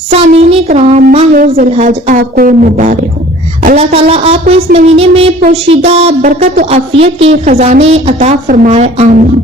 سامعین کرام، ماہ ذی الحج آپ کو مبارک ہو۔ اللہ تعالیٰ آپ کو اس مہینے میں پوشیدہ برکت و عافیت کے خزانے عطا فرمائے، آمین۔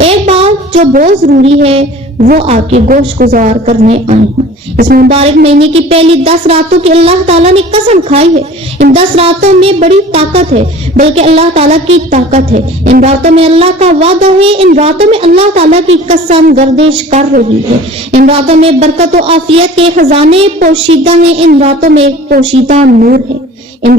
ایک بات جو بہت ضروری ہے وہ آپ کے گوشت گزار کرنے آئی ہوں۔ اس مبارک مہینے کی پہلی 10 راتوں کی اللہ تعالیٰ نے قسم کھائی ہے۔ ان 10 راتوں میں بڑی طاقت ہے، بلکہ اللہ تعالیٰ کی طاقت ہے۔ ان راتوں میں اللہ کا وعدہ ہے، ان راتوں میں اللہ تعالیٰ کی قسم گردش کر رہی ہے۔ ان راتوں میں برکت و عافیت کے خزانے پوشیدہ ہیں، ان راتوں میں ایک پوشیدہ نور ہے، ان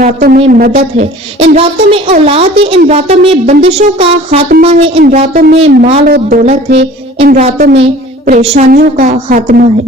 راتوں میں مدد ہے، ان راتوں میں اولاد ہے، ان راتوں میں بندشوں کا خاتمہ ہے، ان راتوں میں مال و دولت ہے، ان راتوں میں پریشانیوں کا خاتمہ ہے،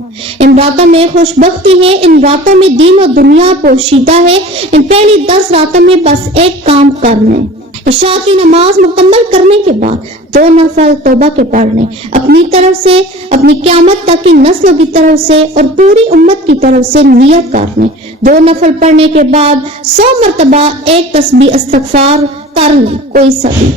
ان راتوں میں خوش بختی ہے، ان راتوں میں دین و دنیا پوشیدہ ہے۔ ان پہلی 10 راتوں میں بس ایک کام کرنا ہے، عشاء کی نماز مکمل کرنے کے بعد 2 نفل توبہ کے پڑھنے، اپنی طرف سے، اپنی قیامت تک کی نسلوں کی طرف سے اور پوری امت کی طرف سے نیت کرنے۔ 2 نفل پڑھنے کے بعد 100 مرتبہ ایک تسبیح استغفار کر لیں، کوئی سا بھی،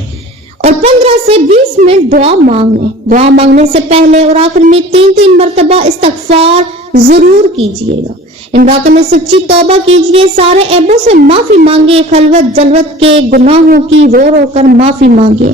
اور 15 سے 20 منٹ دعا مانگ لیں۔ دعا مانگنے سے پہلے اور آخر میں 3 مرتبہ استغفار ضرور کیجیے گا۔ ان راتوں میں سچی توبہ کیجیے، سارے عیبوں سے معافی مانگے، خلوت جلوت کے گناہوں کی رو رو کر معافی مانگے۔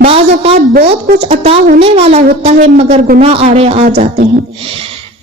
بعض اوقات بہت کچھ عطا ہونے والا ہوتا ہے مگر گناہ آڑے آ جاتے ہیں۔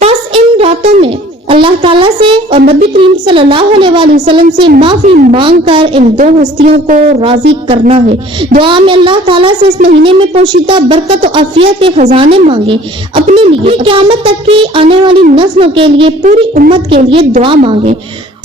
پس ان راتوں میں اللہ تعالیٰ سے اور نبی کریم صلی اللہ علیہ وآلہ وسلم سے معافی مانگ کر ان 2 ہستیوں کو راضی کرنا ہے۔ دعا میں اللہ تعالیٰ سے اس مہینے میں پوشیدہ برکت و عافیت کے خزانے مانگے، اپنے لیے، قیامت تک کی آنے والی نسلوں کے لیے، پوری امت کے لیے دعا مانگے،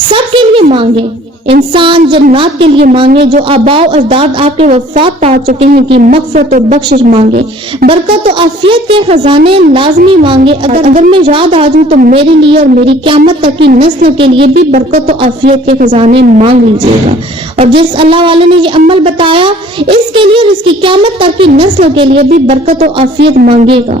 سب کے لیے مانگے، انسان جنات کے لیے مانگے جو آباء و اجداد آپ کے وفات پا چکے ہیں کی مغفرت و بخشش مانگے، برکت و عافیت کے خزانے لازمی مانگے۔ اگر میں یاد آ جاؤں تو میرے لیے اور میری قیامت تک کی نسل کے لیے بھی برکت و عافیت کے خزانے مانگ لیجیے گا، اور جس اللہ والے نے یہ عمل بتایا اس کے لیے اور اس کی قیامت تک کی نسلوں کے لیے بھی برکت و عافیت مانگے گا۔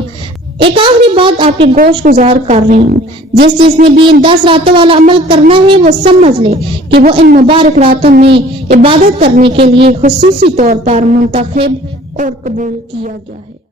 ایک آخری بات آپ کے گوشت گزار کر رہی ہوں، جس نے بھی ان 10 راتوں والا عمل کرنا ہے وہ سمجھ لے کہ وہ ان مبارک راتوں میں عبادت کرنے کے لیے خصوصی طور پر منتخب اور قبول کیا گیا ہے۔